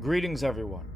Greetings, everyone.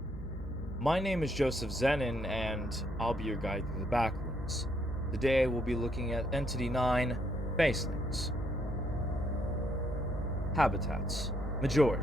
My name is Joseph Zenin, and I'll be your guide through the Backrooms. Today, we'll be looking at Entity 9, Facelings. Habitats. Majority.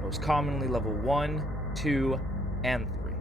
Most commonly level 1, 2, and 3.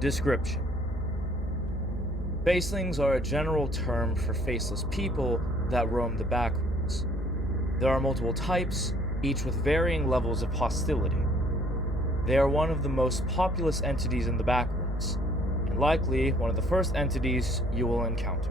Description. Facelings are a general term for faceless people that roam the Backrooms. There are multiple types, each with varying levels of hostility. They are one of the most populous entities in the Backrooms, and likely one of the first entities you will encounter.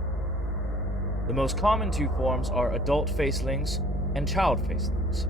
The most common two forms are adult facelings and child facelings,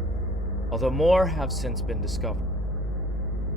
although more have since been discovered.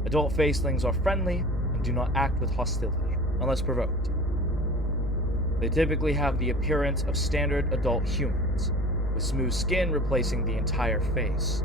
Adult facelings are friendly and do not act with hostility, unless provoked. They typically have the appearance of standard adult humans, with smooth skin replacing the entire face.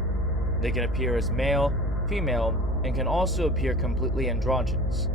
They can appear as male, female, and can also appear completely androgynous.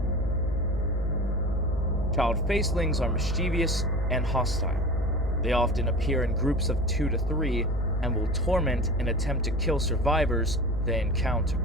Child facelings are mischievous and hostile. They often appear in groups of 2 to 3 and will torment and attempt to kill survivors they encounter.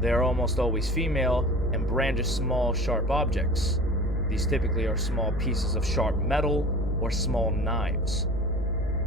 They are almost always female and brandish small, sharp objects. These typically are small pieces of sharp metal or small knives.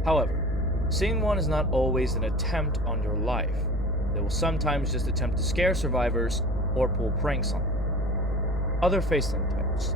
However, seeing one is not always an attempt on your life. They will sometimes just attempt to scare survivors or pull pranks on them. Other faceling types.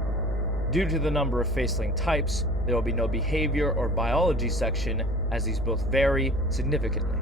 Due to the number of faceling types, there will be no behavior or biology section, as these both vary significantly.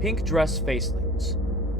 Pink dress facelings.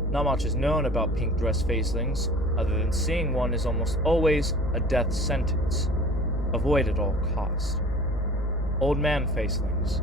Not much is known about pink dress facelings, other than seeing one is almost always a death sentence. Avoid at all cost. Old man facelings.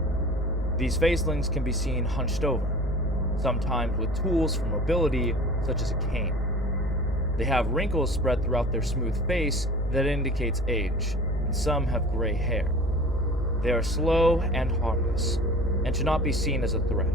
These facelings can be seen hunched over, sometimes with tools for mobility, such as a cane. They have wrinkles spread throughout their smooth face that indicates age, and some have gray hair. They are slow and harmless, and should not be seen as a threat.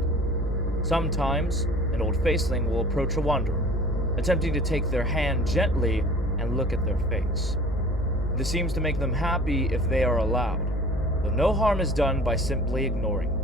Sometimes, an old faceling will approach a wanderer, attempting to take their hand gently and look at their face. This seems to make them happy if they are allowed, though no harm is done by simply ignoring them.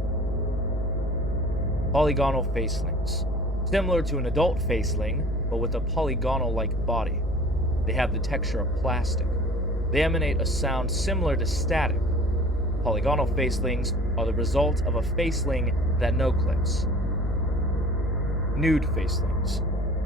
Polygonal Facelinks. Similar to an adult faceling, but with a polygonal-like body. They have the texture of plastic. They emanate a sound similar to static. Polygonal facelings are the result of a faceling that no-clips. Nude facelings.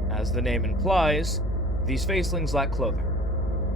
As the name implies, these facelings lack clothing.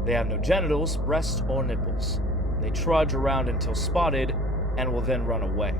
They have no genitals, breasts, or nipples. They trudge around until spotted and will then run away.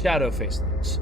Shadow facelings.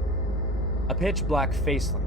A pitch black faceling.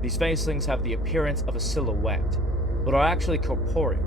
These facelings have the appearance of a silhouette, but are actually corporeal.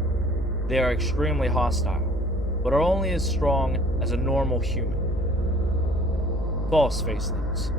They are extremely hostile, but are only as strong as a normal human. False facelings.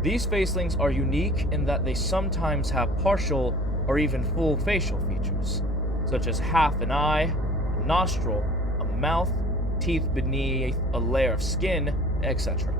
These facelings are unique in that they sometimes have partial or even full facial features, such as half an eye, a nostril, a mouth, teeth beneath a layer of skin, etc.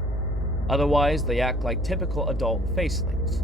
Otherwise, they act like typical adult facelings.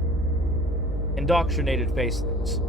Indoctrinated facelings.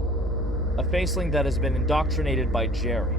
A faceling that has been indoctrinated by Jerry.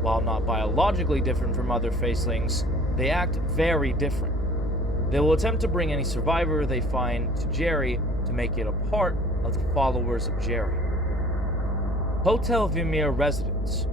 While not biologically different from other facelings, they act very different. They will attempt to bring any survivor they find to Jerry to make it a part of the followers of Jerry. Hotel Vimir residents.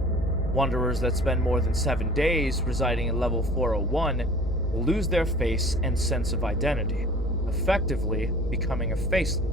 Wanderers that spend more than 7 days residing in level 401 will lose their face and sense of identity, effectively becoming a faceling.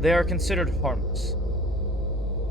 They are considered harmless.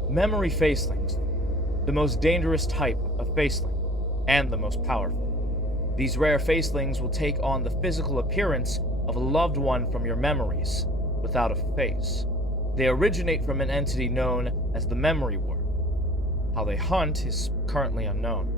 Memory facelings. The most dangerous type of faceling, and the most powerful. These rare facelings will take on the physical appearance of a loved one from your memories, without a face. They originate from an entity known as the Memory Worm. How they hunt is currently unknown.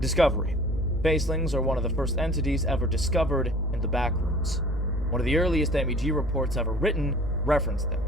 Discovery. Facelings are one of the first entities ever discovered in the Backrooms. One of the earliest MEG reports ever written referenced them.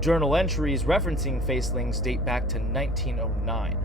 Journal entries referencing facelings date back to 1909.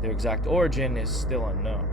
Their exact origin is still unknown.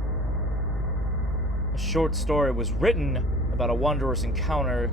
A short story was written about a wanderer's encounter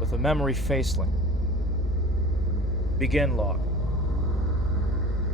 with a memory faceling. Begin log.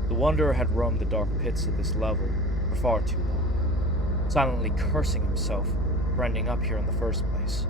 The wanderer had roamed the dark pits of this level for far too long, silently cursing himself for ending up here in the first place.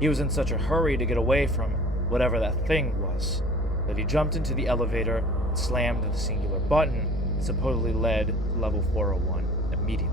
He was in such a hurry to get away from whatever that thing was that he jumped into the elevator and slammed the singular button that supposedly led to level 401 immediately.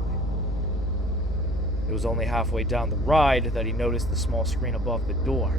It was only halfway down the ride that he noticed the small screen above the door.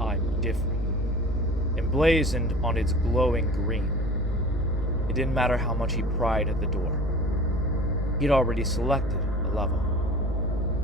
"I'm different," emblazoned on its glowing green. It didn't matter how much he pried at the door. He'd already selected a level.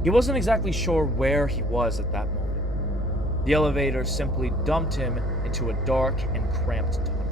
He wasn't exactly sure where he was at that moment. The elevator simply dumped him into a dark and cramped tunnel.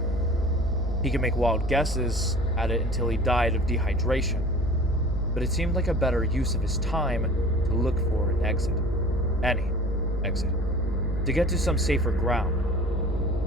He could make wild guesses at it until he died of dehydration, but it seemed like a better use of his time to look for an exit. Any exit. To get to some safer ground.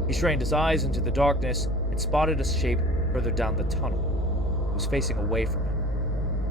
He strained his eyes into the darkness and spotted a shape further down the tunnel. It was facing away from him,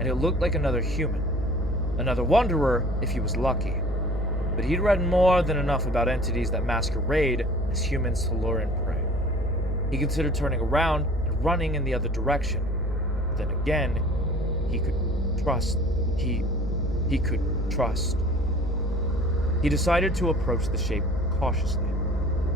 and it looked like another human. Another wanderer, if he was lucky. But he'd read more than enough about entities that masquerade as humans to lure in prey. He considered turning around and running in the other direction. But then again, he could trust. He could trust. He decided to approach the shape cautiously.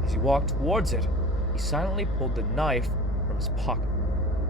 As he walked towards it, he silently pulled the knife from his pocket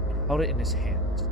and held it in his hands.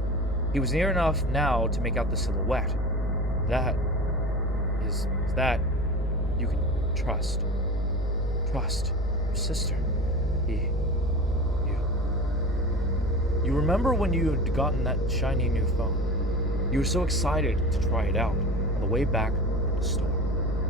He was near enough now to make out the silhouette. That is that you can trust. Trust your sister. You remember when you had gotten that shiny new phone? You were so excited to try it out on the way back from the store.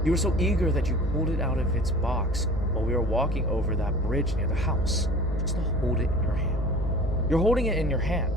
You were so eager that you pulled it out of its box while we were walking over that bridge near the house, just to hold it in your hand. You're holding it in your hand.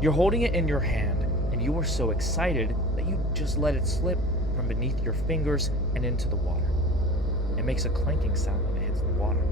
You're holding it in your hand, and you were so excited that you just let it slip from beneath your fingers and into the water. It makes a clanking sound when it hits the water.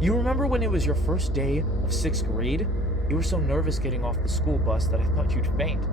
You remember when it was your first day of 6th grade? You were so nervous getting off the school bus that I thought you'd faint.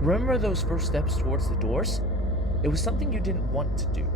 Remember those first steps towards the doors? It was something you didn't want to do,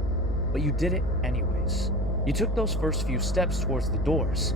but you did it anyways. You took those first few steps towards the doors.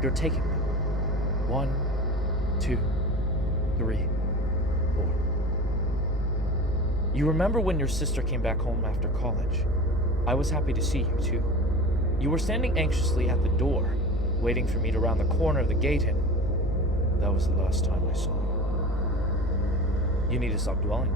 You're taking them. 1, 2, 3, 4. You remember when your sister came back home after college? I was happy to see you too. You were standing anxiously at the door, waiting for me to round the corner of the gate, and that was the last time I saw you. You need to stop dwelling.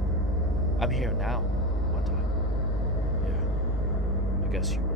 I'm here now, one time. Yeah, I guess you will.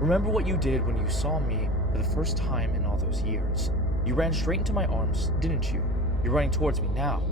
Remember what you did when you saw me for the first time in all those years. You ran straight into my arms, didn't you? You're running towards me now.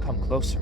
Come closer.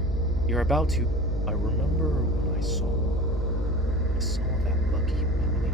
You're about to. I remember when I saw that lucky penny.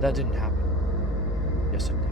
That didn't happen. Yes, it did.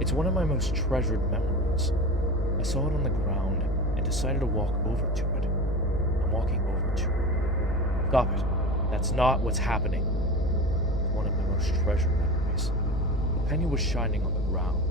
It's one of my most treasured memories. I saw it on the ground and decided to walk over to it. I'm walking over to it. Stop it. That's not what's happening. It's one of my most treasured memories. The penny was shining on the ground.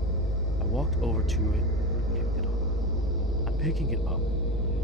I walked over to it and picked it up. I'm picking it up.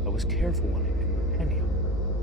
I was careful when I picked the penny up,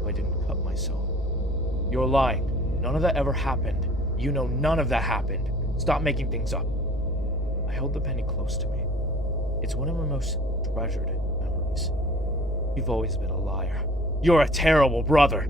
so I didn't cut myself. You're lying. None of that ever happened. You know none of that happened. Stop making things up. I held the penny close to me. It's one of my most treasured memories. You've always been a liar. You're a terrible brother.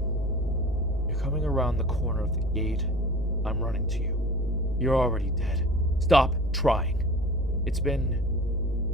You're coming around the corner of the gate. I'm running to you. You're already dead. Stop trying. It's been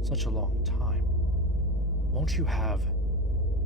such a long time. Won't you have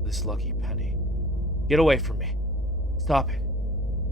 this lucky penny? Get away from me. Stop it.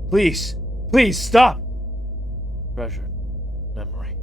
Please, please stop. Treasured memory.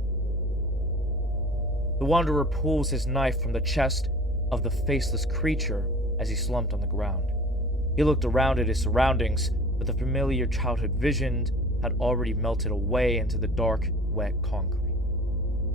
The wanderer pulls his knife from the chest of the faceless creature as he slumped on the ground. He looked around at his surroundings, but the familiar childhood visions had already melted away into the dark, wet concrete.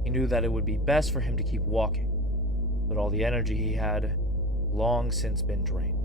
He knew that it would be best for him to keep walking, but all the energy he had long since been drained.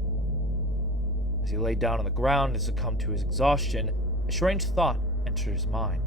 As he lay down on the ground and succumbed to his exhaustion, a strange thought entered his mind.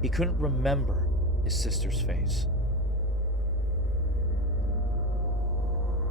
He couldn't remember his sister's face.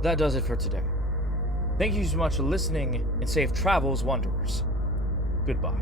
That does it for today. Thank you so much for listening, and safe travels, Wanderers. Goodbye.